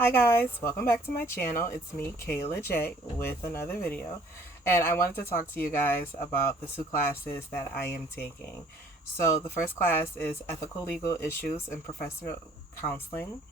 Hi guys, welcome back to my channel. It's me, Kayla J, with another video. And I wanted to talk to you guys about the two classes that I am taking. So the first class is Ethical Legal Issues in Professional Counseling,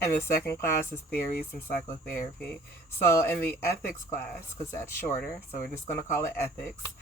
and the second class is Theories in Psychotherapy. So in the ethics class, because that's shorter, so we're just going to call it ethics,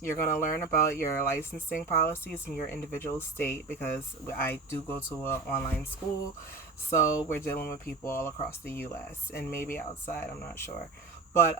you're going to learn about your licensing policies in your individual state, because I do go to an online school, so we're dealing with people all across the U.S. and maybe outside, I'm not sure. But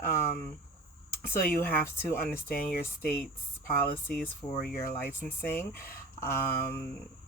so you have to understand your state's policies for your licensing,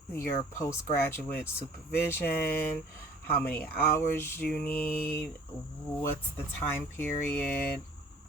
your postgraduate supervision, how many hours you need, what's the time period,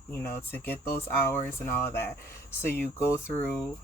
to get those hours and all of that. So you go through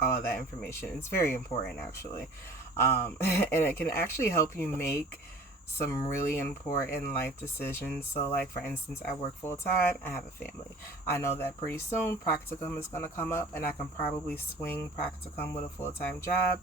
all of that information. It's very important, actually. And it can actually help you make some really important life decisions. So, like, for instance, I work full time, I have a family. I know that pretty soon practicum is going to come up, and I can probably swing practicum with a full time job.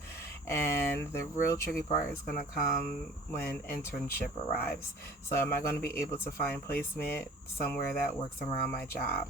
And the real tricky part is going to come when internship arrives. So, am I going to be able to find placement somewhere that works around my job?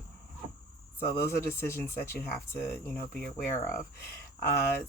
So, those are decisions that you have to, be aware of.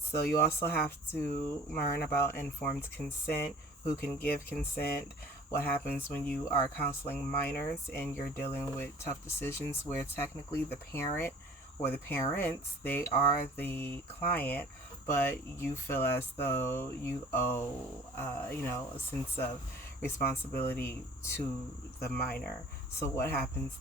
So, you also have to learn about informed consent, who can give consent, what happens when you are counseling minors and you're dealing with tough decisions where technically the parent or the parents, they are the client, but you feel as though you owe, a sense of responsibility to the minor. So what happens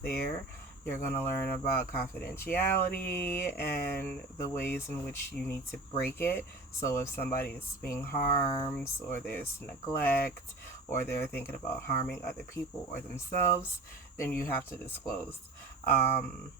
there? You're going to learn about confidentiality and the ways in which you need to break it. So if somebody is being harmed, or there's neglect, or they're thinking about harming other people or themselves, then you have to disclose. And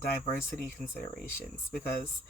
diversity considerations, because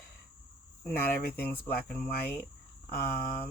not everything's black and white.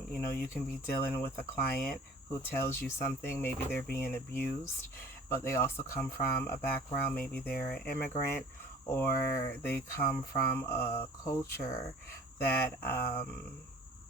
You can be dealing with a client who tells you something, maybe they're being abused, but they also come from a background, maybe they're an immigrant, or they come from a culture that,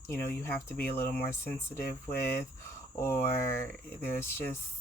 you have to be a little more sensitive with, or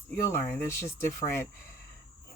you'll learn, there's just different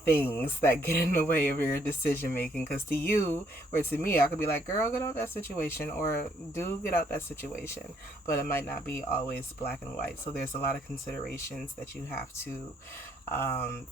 things that get in the way of your decision making, because to you or to me, I could be like, girl, get out that situation, or do get out that situation, but it might not be always black and white. So there's a lot of considerations that you have to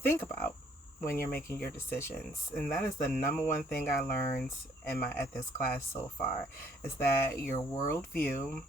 think about when you're making your decisions. And that is the number one thing I learned in my ethics class so far, is that your worldview,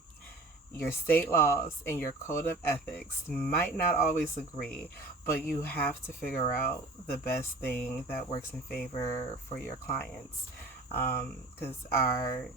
your state laws, and your code of ethics might not always agree, but you have to figure out the best thing that works in favor for your clients. Because our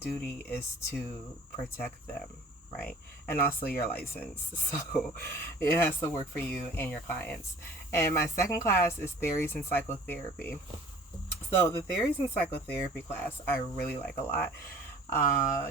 duty is to protect them, right? And also your license. So it has to work for you and your clients. And my second class is Theories in Psychotherapy. So the Theories in Psychotherapy class I really like a lot.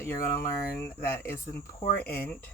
You're going to learn that it's important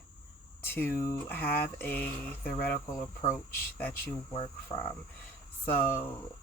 to have a theoretical approach that you work from. So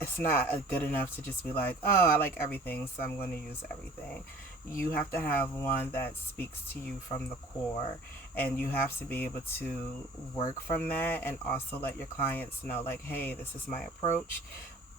it's not good enough to just be like, oh, I like everything, so I'm going to use everything. You have to have one that speaks to you from the core, and you have to be able to work from that, and also let your clients know, like, hey, this is my approach.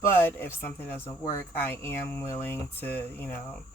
But if something doesn't work, I am willing to,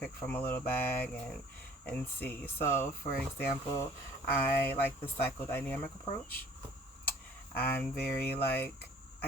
pick from a little bag and see. So, for example, I like the psychodynamic approach. I'm very, I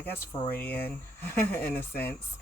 guess, Freudian in a sense.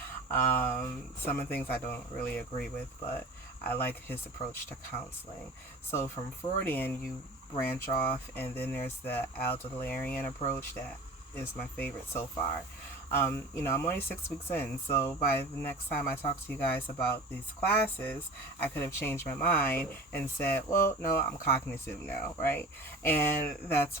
Some of the things I don't really agree with, but I like his approach to counseling. So from Freudian, you branch off, and then there's the Adlerian approach that is my favorite so far. I'm only 6 weeks in, so by the next time I talk to you guys about these classes, I could have changed my mind and said, well, no, I'm cognitive now, right? And that's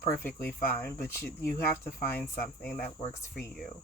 perfectly fine, but you have to find something that works for you.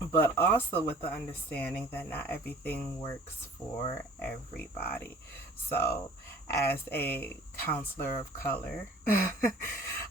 But also with the understanding that not everything works for everybody. So, as a counselor of color,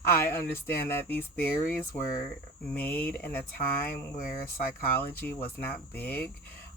I understand that these theories were made in a time where psychology was not big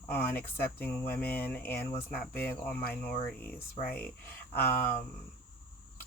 on accepting women and was not big on minorities, right?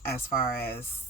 as far as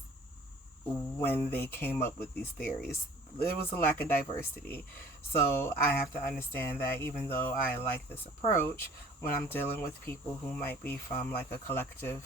when they came up with these theories. There was a lack of diversity. So I have to understand that even though I like this approach, when I'm dealing with people who might be from like a collective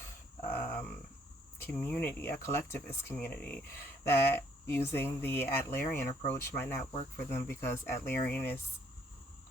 community, a collectivist community, that using the Adlerian approach might not work for them, because Adlerian is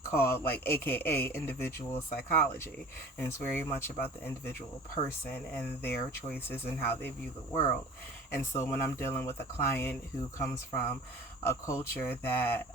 called like AKA individual psychology, and it's very much about the individual person and their choices and how they view the world. And so when I'm dealing with a client who comes from a culture that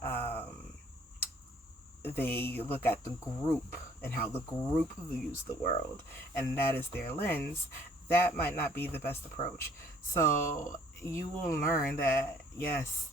they look at the group and how the group views the world, and that is their lens, that might not be the best approach. So you will learn that, yes,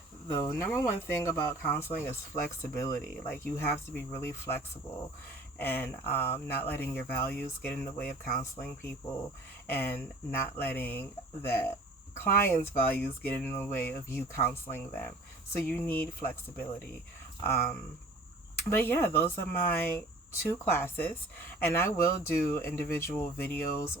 the number one thing about counseling is flexibility. Like, you have to be really flexible, and not letting your values get in the way of counseling people, and not letting that client's values get in the way of you counseling them. So you need flexibility. But yeah, those are my 2 classes, and I will do individual videos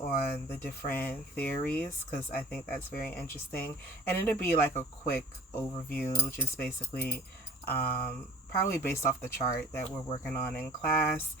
on the different theories, because I think that's very interesting, and it'll be like a quick overview, just basically probably based off the chart that we're working on in class.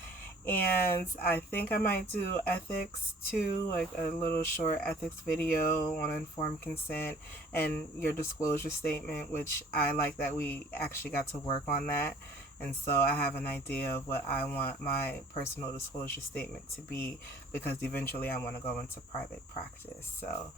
And I think I might do ethics too, like a little short ethics video on informed consent and your disclosure statement, which I like that we actually got to work on that. And so I have an idea of what I want my personal disclosure statement to be, because eventually I want to go into private practice. So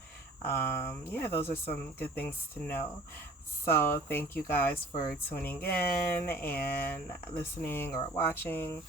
yeah, those are some good things to know. So thank you guys for tuning in and listening or watching.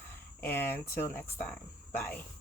And till next time, bye.